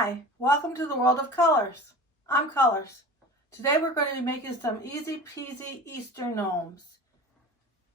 Hi, welcome to the world of colors. I'm Colors. Today we're going to be making some easy peasy Easter gnomes.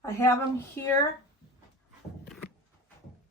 I have them here.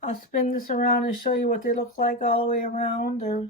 I'll spin this around and show you what they look like all the way around. They're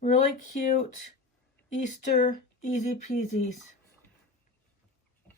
really cute Easter Easy Peasies.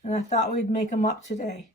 And I thought we'd make them up today.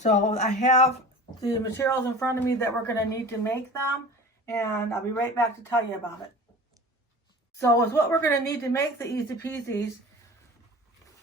So I have the materials in front of me that we're going to need to make them, and I'll be right back to tell you about it. So what we're going to need to make the Easy Peasies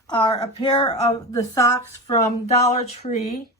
are a pair of the socks from Dollar Tree,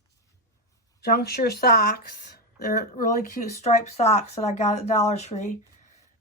Juncture socks. They're really cute striped socks that I got at Dollar Tree.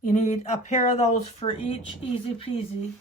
You need a pair of those for each Easy Peasy.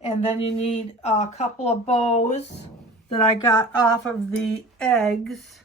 And then you need a couple of bows that I got off of the eggs.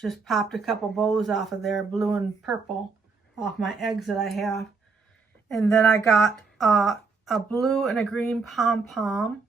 Just popped a couple bows off of there, blue and purple, off my eggs that I have. And then I got a blue and a green pom-pom,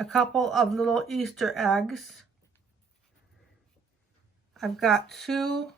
a couple of little Easter eggs. I've got 2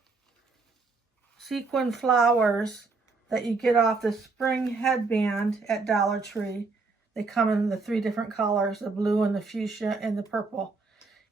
sequin flowers that you get off the spring headband at Dollar Tree. They come in the 3 different colors, the blue and the fuchsia and the purple.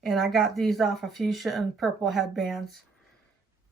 And I got these off of fuchsia and purple headbands.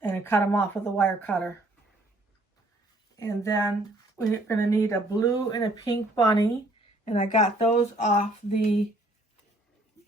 And I cut them off with a wire cutter. And then we're going to need a blue and a pink bunny. And I got those off the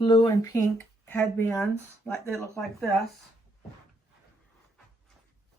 blue and pink headbands. They look like this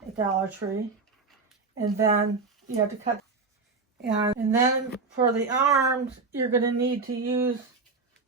at Dollar Tree. And then you have to cut. And then for the arms, you're going to need to use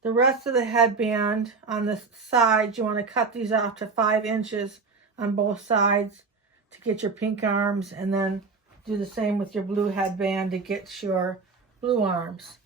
the rest of the headband on the sides. You want to cut these off to 5 inches on both sides to get your pink arms, and then do the same with your blue headband to get your blue arms,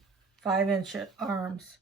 5-inch arms.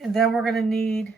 And then we're going to need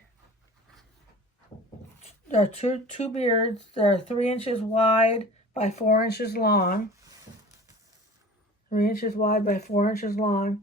two beards. They're 3 inches wide by 4 inches long. 3 inches wide by 4 inches long.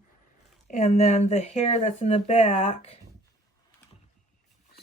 And then the hair that's in the back,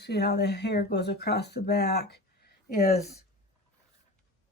see how the hair goes across the back, is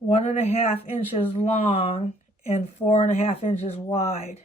1.5 inches long and 4.5 inches wide.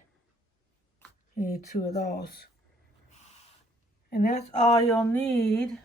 You need 2 of those. And that's all you'll need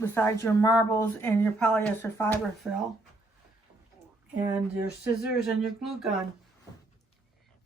besides your marbles and your polyester fiber fill and your scissors and your glue gun.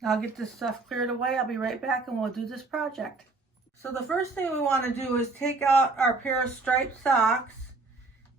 I'll get this stuff cleared away. I'll be right back and we'll do this project. So the first thing we want to do is take out our pair of striped socks,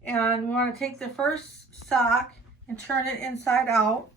and we want to take the first sock and turn it inside out.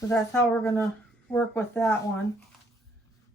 So that's how we're going to work with that one.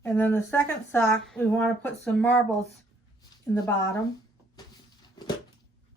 And then the second sock, we want to put some marbles in the bottom.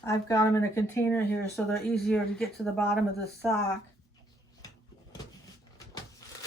I've got them in a container here so they're easier to get to the bottom of the sock.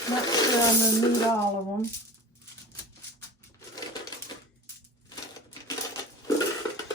Not sure I'm going to need all of them.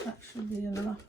That should be enough.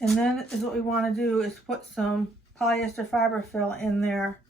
And then is what we want to do is put some polyester fiber fill in there.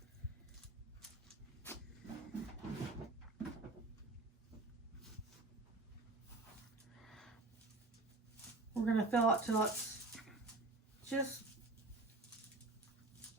We're going to fill it till it's just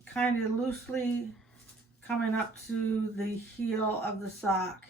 kind of loosely coming up to the heel of the sock.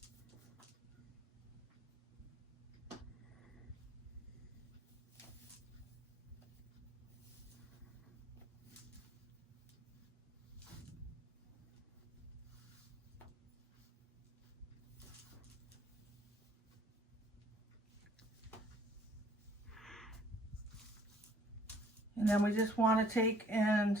And then we just want to take, and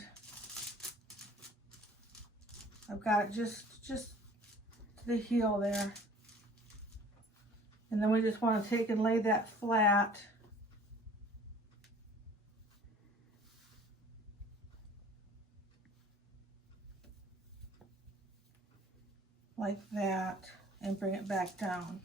I've got it just to the heel there. And then we just want to take and lay that flat. Like that, and bring it back down.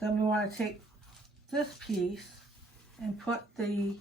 Then we want to take this piece and put the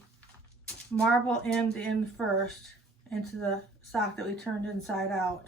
marble end in first into the sock that we turned inside out.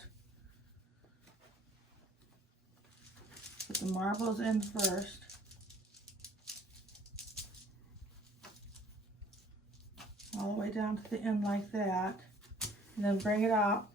Put the marbles in first. All the way down to the end like that. And then bring it up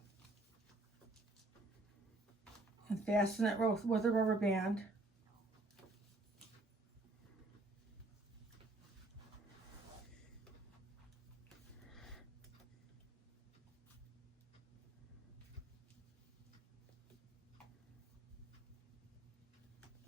and fasten it with a rubber band.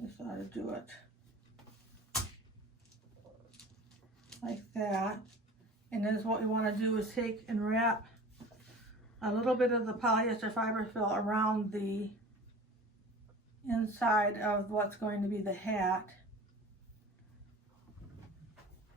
This ought to do it like that. And then what we want to do is take and wrap a little bit of the polyester fiber fill around the inside of what's going to be the hat.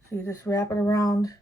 So you just wrap it around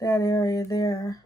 that area there.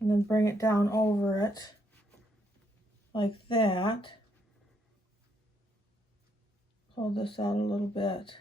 And then bring it down over it like that. Pull this out a little bit.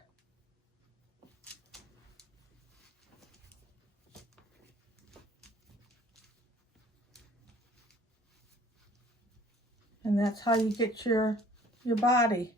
And that's how you get your body.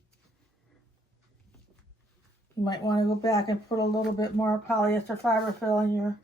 You might want to go back and put a little bit more polyester fiber fill in your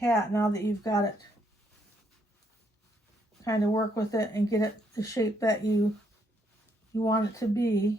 hat now that you've got it. Kind of work with it and get it the shape that you want it to be.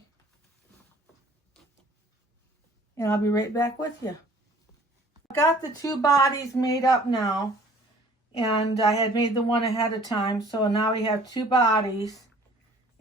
And I'll be right back with you. I've got the two bodies made up now, and I had made the one ahead of time, so now we have two bodies,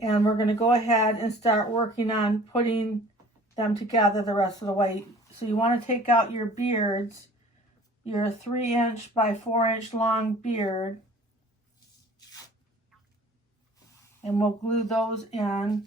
and we're going to go ahead and start working on putting them together the rest of the way. So you want to take out your beards, your 3" by 4" long beard, and we'll glue those in.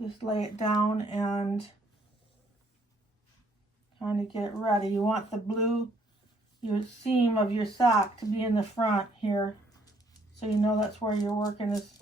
Just lay it down and kind of get it ready. You want the blue, your seam of your sock to be in the front here. So you know that's where you're working, is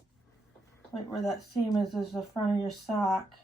right where that seam is the front of your sock.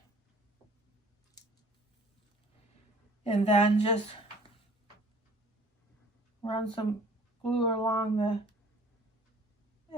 And then just run some glue along the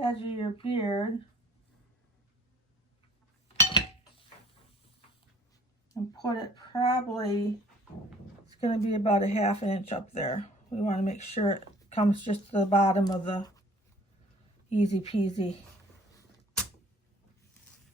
edge of your beard. And put it probably, it's going to be about a ½ up there. We want to make sure it comes just to the bottom of the Easy Peasy.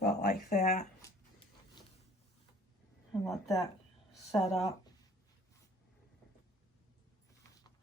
About like that. And let that set up.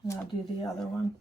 And I'll do the other one.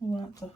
We want the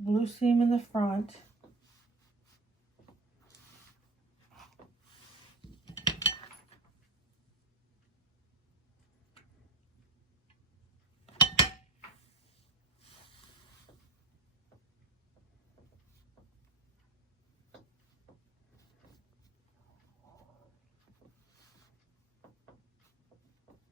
blue seam in the front.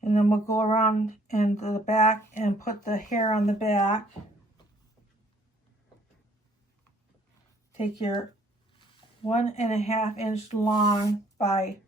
And then we'll go around into the back and put the hair on the back. Take your 1½ long by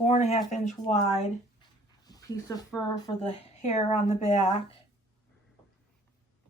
4½ wide piece of fur for the hair on the back.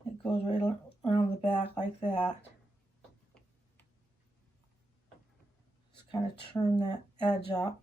It goes right around the back like that. Just kind of turn that edge up.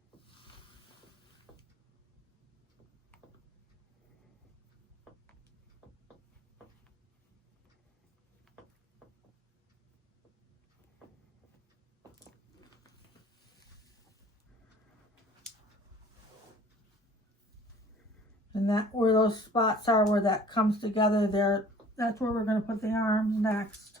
And that where those spots are, where that comes together there, that's where we're going to put the arms next.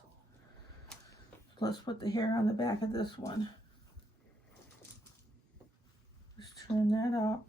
So let's put the hair on the back of this one. Just turn that up.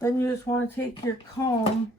Then you just want to take your comb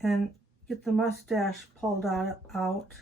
and get the mustache pulled out.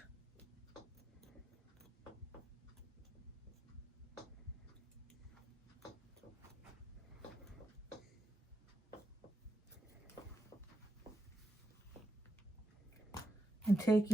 And take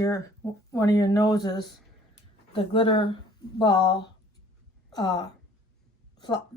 one of your noses, the glitter ball,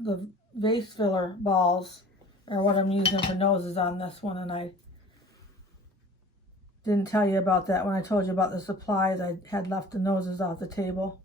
the vase filler balls are what I'm using for noses on this one, and I didn't tell you about that when I told you about the supplies. I had left the noses off the table.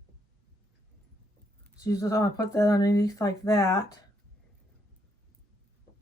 So you just want to put that underneath like that,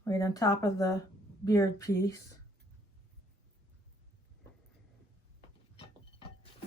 right on top of the beard piece.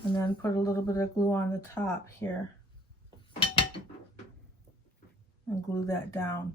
And then put a little bit of glue on the top here. And glue that down.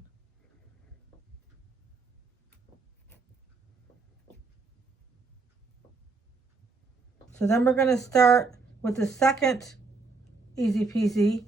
So then we're going to start with the second Easy Peasy.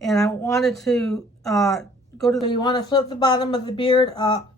And I wanted to you want to flip the bottom of the beard up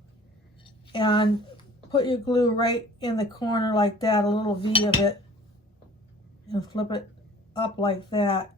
and put your glue right in the corner like that, a little V of it, and flip it up like that.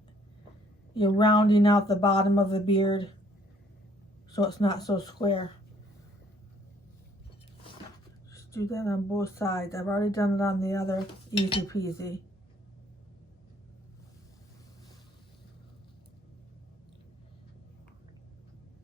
You're rounding out the bottom of the beard so it's not so square. Just do that on both sides. I've already done it on the other Easy Peasy.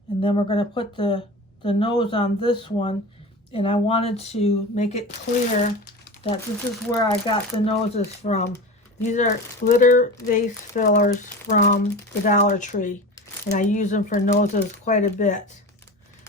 And then we're going to put the nose on this one, and I wanted to make it clear that this is where I got the noses from. These are glitter vase fillers from the Dollar Tree, and I use them for noses quite a bit.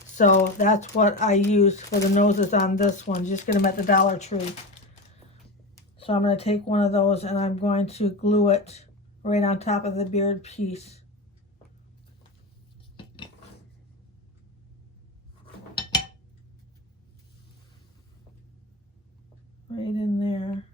So that's what I use for the noses on this one. Just get them at the Dollar Tree. So I'm going to take one of those and I'm going to glue it right on top of the beard piece. Right in there.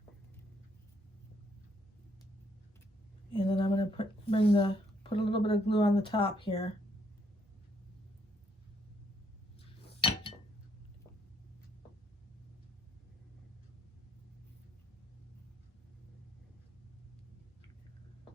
And then I'm going to put a little bit of glue on the top here.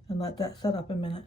And let that set up a minute.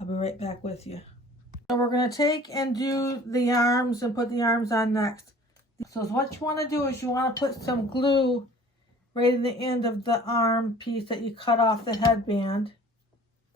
I'll be right back with you. So we're going to take and do the arms and put the arms on next. So what you want to do is you want to put some glue right in the end of the arm piece that you cut off the headband,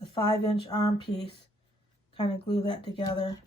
the 5-inch arm piece. Kind of glue that together.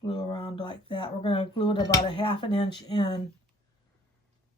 Glue around like that. We're going to glue it about a 1/2 inch in,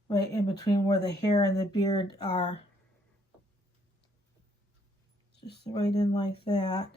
right in between where the hair and the beard are. Just right in like that.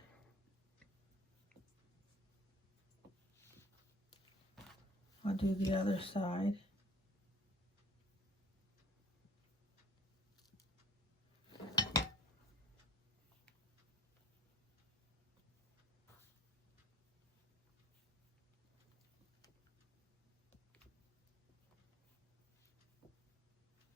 I'll do the other side.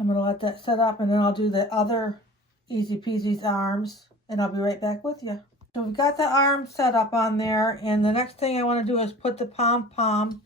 I'm going to let that set up, and then I'll do the other Easy Peasy's arms, and I'll be right back with you. So we've got the arm set up on there, and the next thing I want to do is put the pom-pom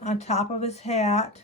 on top of his hat.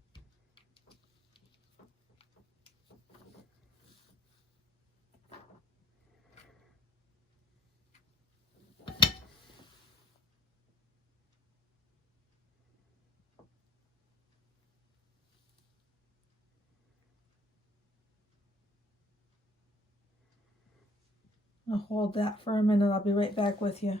I'll hold that for a minute. I'll be right back with you.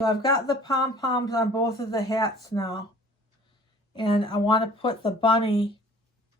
So I've got the pom-poms on both of the hats now. And I want to put the bunny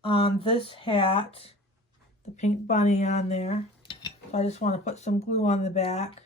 on this hat, the pink bunny on there. So I just want to put some glue on the back.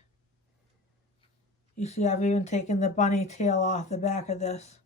You see, I've even taken the bunny tail off the back of this.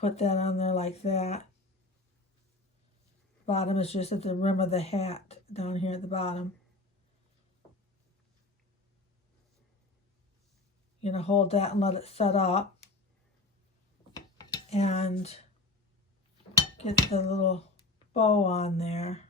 Put that on there like that. Bottom is just at the rim of the hat down here at the bottom. You're going to hold that and let it set up. And get the little bow on there.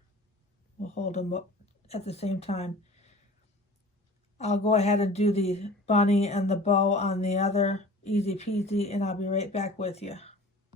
We'll hold them up at the same time. I'll go ahead and do the bunny and the bow on the other Easy Peasy, and I'll be right back with you.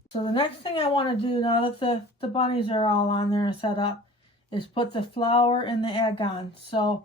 So the next thing I want to do, now that the bunnies are all on there and set up, is put the flower and the egg on. So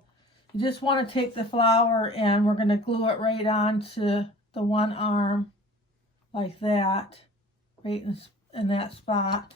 you just want to take the flower and we're going to glue it right onto the one arm like that, right in that spot.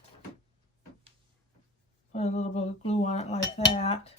Put a little bit of glue on it like that.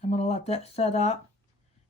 I'm going to let that set up,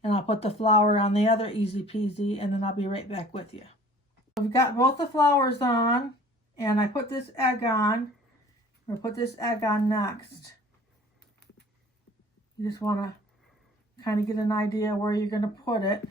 and I'll put the flower on the other Easy Peasy, and then I'll be right back with you. We've got both the flowers on, and I put this egg on. We'll put this egg on next. You just want to kind of get an idea where you're going to put it.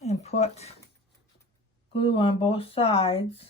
And put glue on both sides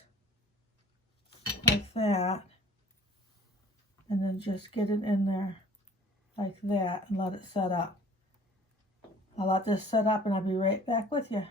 like that. And then just get it in there like that and let it set up. I'll let this set up and I'll be right back with you.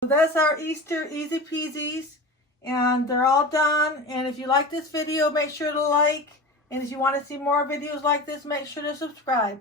So that's our Easter Easy Peasies, and they're all done. And if you like this video, make sure to like. And if you want to see more videos like this, make sure to subscribe.